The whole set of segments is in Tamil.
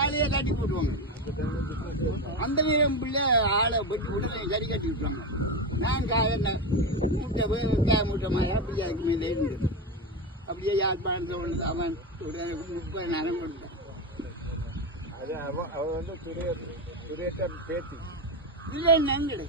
ஆளையே கட்டி போட்டுவாங்க. அந்த வீரம் பிள்ளை ஆளை வெட்டி உடனே சரி கட்டி விட்டுவாங்க. நான் என்ன மூட்டை போய் மூட்டை மாதிரி அப்படியே அதுக்கு மேலே இருந்தது. அப்படியே யாழ்ப்பாணத்தில் ஒன்று அவன் 30 நேரம் கொடுத்தேன். அது அவ வந்து சுரேஷன் பேத்தி இல்லை நங்கடு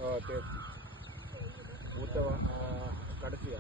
கடைசியா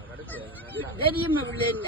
தெரியுமே பிள்ளை என்ன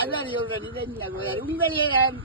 அதான் சொல்றேன். இது என்ன உங்களையே நான்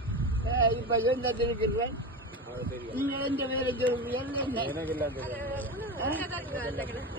இப்போ சொந்தத்தில் இருக்கிறேன். நீங்கள் எந்த வேலை சொல்றீங்க?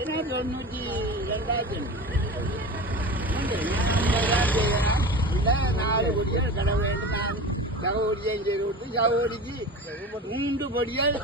என்ன 92,000 இல்லை 4 பொடியால் கடை வேண்டும். நான் சகோடியும் செய்து கொடுத்து சகோடிக்கு 3 பொடியால்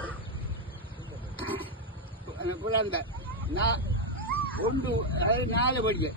குழந்தை. நான் 4 பொடிகள்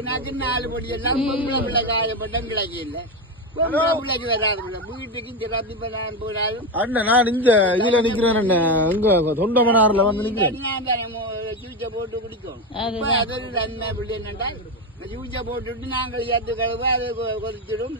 எனக்கு 4 பொடியெல்லாம் பொம்பளை பிள்ளை காயப்பட்டம் கிடைக்க இல்லை. பொம்பளை பிள்ளைக்கு வராது பிள்ளை வீட்டுக்கும் திராப்பி பண்ணாலும் போனாலும் அண்ணன் நான் இங்க இதுல நிக்கிறேன். இங்க தொண்டமனார்ல வந்து நிக்கிறேன். நான் தானே ஜூச்சை போட்டு குடிக்கும். அது ஒரு நன்மை பிள்ளை என்னண்டா ஜூச்சை போட்டுட்டு நாங்கள் ஏற்று கழுவு அதை கொதிச்சிடும்.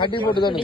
கட்டி போட்டு தான்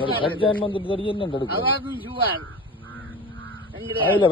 அவாக்கும் சுவார்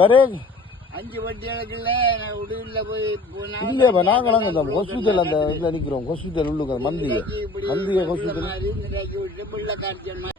வரே 5 வட்டிகளுக்குள்ள உடுவில் போய் போனா ஹாஸ்பிட்டல் அந்த இதுல நிக்கிறோம். ஹாஸ்பிட்டல் உள்ளுக்கு மந்திய ஹாஸ்பிட்டல் பிள்ளை காய்ச்சல் மாதிரி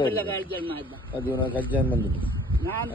பிள்ளை காய்ச்சல் மாதிரி தான் அது கஜான் வந்துட்டு நான்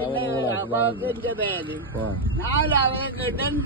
அப்பாவுக்கு இந்த பேரு 4 அவரை கேட்டேன்.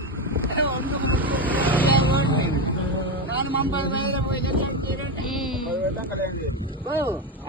நானும் 50 வயதுல போய் கல்யாணம் செய்யறேன்.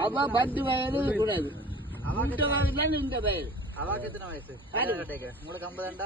அப்பா 10 வயது கூடாது. இந்த வயது தான் இந்த வயது. அவாக்கு எத்தனை வயசு? உங்களுக்கு 50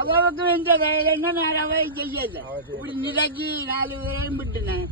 அவாவுக்கு இந்த வயதுன்னா நான் அவை செய்யல. இப்படி நிலைக்கு 4 பேரையும் விட்டுனேன்.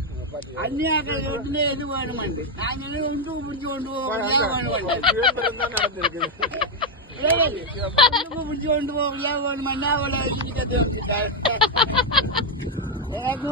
அந்நியாக்கள் விட்டுனே எது வேணுமாண்டு நான் ஒன்று பிடிச்சி கொண்டு போவியா வேணுமாண்டேன். பிடிச்சி கொண்டு போவியா வேணுமாண்டா அவளை எனக்கு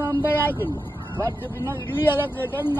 50 ஆச்சு. 10 பின்னா இல்லையதை கேட்டேன்.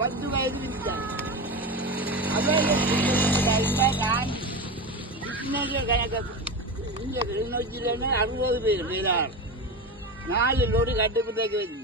10 வயது விட்டான். அதான் நான் கணக்கு இங்கே கிளிநொச்சியிலன்னு 60 பேர் 4 லோடு கட்டுக்கு தைக்க வச்சு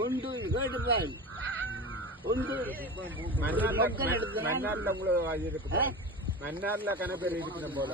ஒன்று கேட்டுப்பாரு ஒன்று மன்னார்ல கணப்பேர் இருக்கிற போல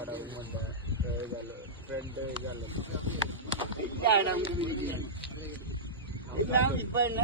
இப்ப என்ன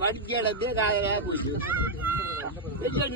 படிச்ச இடத்தே காயா போயிட்டு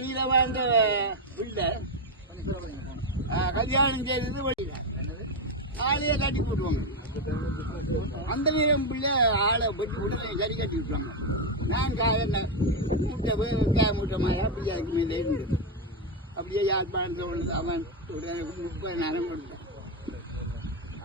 நீல வாழ்ந்த பிள்ளை கல்யாணம் செய்தது வழியில ஆளையே கட்டி போட்டுவாங்க. அந்த வீரம் பிள்ளை ஆளை வெட்டி உடனே சரி கட்டி விட்டுவாங்க. நான் என்ன மூட்டை போய் மூட்டை மாதிரி அப்படியே அதுக்கு மேலே இருந்தது. அப்படியே யாழ்ப்பாணத்தில் ஒன்று அவன் 30 நேரம் கொடுத்தேன்.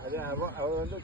அது அவ வந்து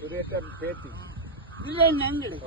சுரேஷன் பேத்தி இல்லை நங்கடு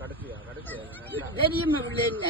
கடைசியா தெரியுமே பிள்ளை என்ன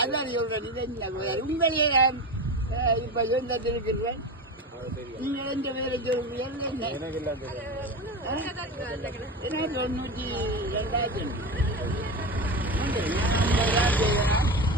அதான் சொல்றேன். இது என்ன உங்களையே நான் இப்போ சொந்தத்தில் இருக்கிறேன். நீங்கள் எந்த வேலை சொல்றீங்க? என்ன 92,000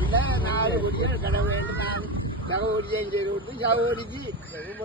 இல்லை 4 பொடியால் கடை வேண்டும். நான் சகோடியும் செய்து கொடுத்து சகோடிக்கு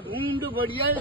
3 பொடியால்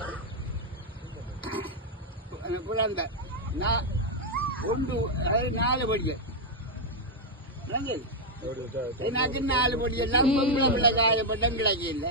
குழந்தை. நான் 4 பொடிகள் எனக்கு 4 பொடியெல்லாம் பொம்பளை பிள்ளை காயப்பட்டம் கிடைக்க இல்லை.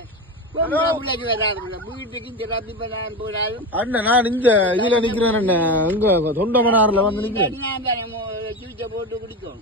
பொம்பளை பிள்ளைக்கு வராது பிள்ளை வீட்டுக்கும் திராப்பி பண்ணாலும் போனாலும் அண்ணன் நான் இங்க இதுல நிக்கிறேன். இங்க தொண்டமனார்ல வந்து நிக்கிறேன். நான் தானே ஜூச்சை போட்டு குடிக்கும்.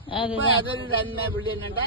அது ஒரு நன்மை பிள்ளை என்னண்டா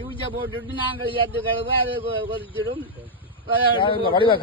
ஜூச்சை போட்டுட்டு நாங்கள் ஏற்று கழுவு அதை கொதிச்சிடும்.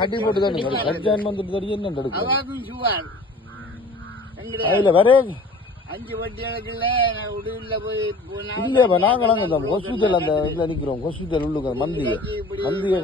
கட்டி போட்டு தான் கஜான் வந்துட்டு அவாக்கும் சுவார் வரே 5 வட்டிகளுக்குள்ள உடுவில் போய் போனா ஹாஸ்பிட்டல் அந்த இதுல நிக்கிறோம். ஹாஸ்பிட்டல் உள்ளுக்கு மந்திய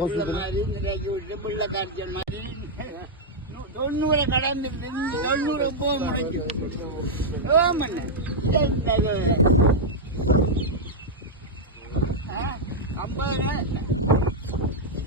ஹாஸ்பிட்டல் பிள்ளை காய்ச்சல் மாதிரி 90 கடந்து 90 போக முடியும்.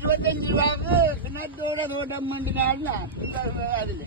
25 ரூபாய்க்கு கிணத்தோட தோட்டம் பண்ணினால அதுல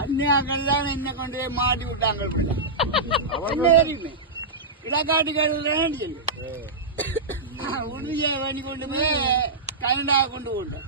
அந்நியாக்கள்லாம் என்ன கொண்டு போய் மாட்டி விட்டாங்க. தெரியுமே இடக்காட்டுகள் உறுதியை வேண்டி கொண்டு போய் கனடா கொண்டு போட்டோம்.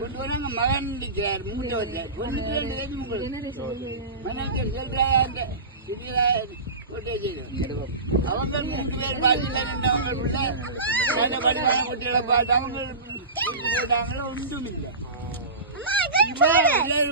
கொண்டு போய் அங்க மகன் நிற்கிறார். மூட்டை வந்தார். 92 வயசு உங்களுக்கு மனக்கு சொல்றாங்க. ஒட்டே செய்தோம். அவங்க 3 பேர் பாட்டில நின்றவங்க பிள்ளை நல்ல படிப்பான குட்டிகளை பார்த்து அவங்க போட்டாங்களோ ஒன்றும் இல்லை.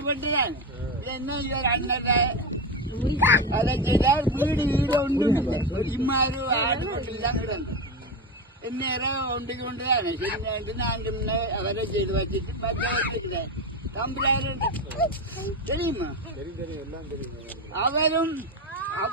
பட்டுதான் என்ன இவர் அண்ணன் அதை செய்தால் வீடு ஒன்றும் இல்லை. ஒரு இம்மாறு ஆடு கொட்டில் தான் கிடந்தது. இந்நேரம் ஒன்றுக்கு ஒன்றுதான் சரி நான் முன்ன அவரை செய்து வச்சுட்டு பச்சை வச்சுக்கிறேன். தம்புராயிரம் தெரியுமா? அவரும்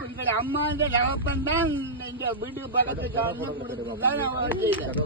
எங்கள் அம்மாண்ட தகப்பன் தான் இந்த வீட்டுக்கு பக்கத்து சார்ந்து கொடுத்துதான் அவர் செய்தார்.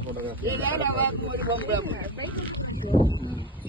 அவருக்கு ஒரு பொம்பளை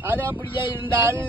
அது அப்படியே இருந்தால்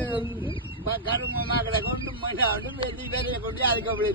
கரும மக்களை கொண்டு மண்ணாடும் வெற்றி வேலையை கொண்டு அதுக்கு அப்படி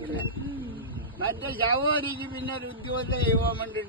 மற்ற சகோதரிக்கு பின்னர் உத்தியோகத்தை செய்வோம்ட்டு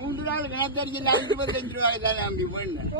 3 நாள் கிணத்தறிக்கல 25 ரூபாய் தான் நம்பி போனேன்.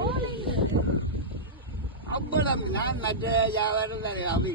அவ்வளவு நான் மற்ற வியாபாரம் தான் அப்படி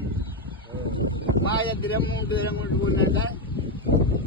மாயத்திரம் 3 தினம் கொண்டு போனாண்டா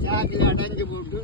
சாக்கில் அடைஞ்சு போட்டு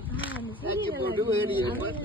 தச்சு போட்டு வேடி இருப்பேன்.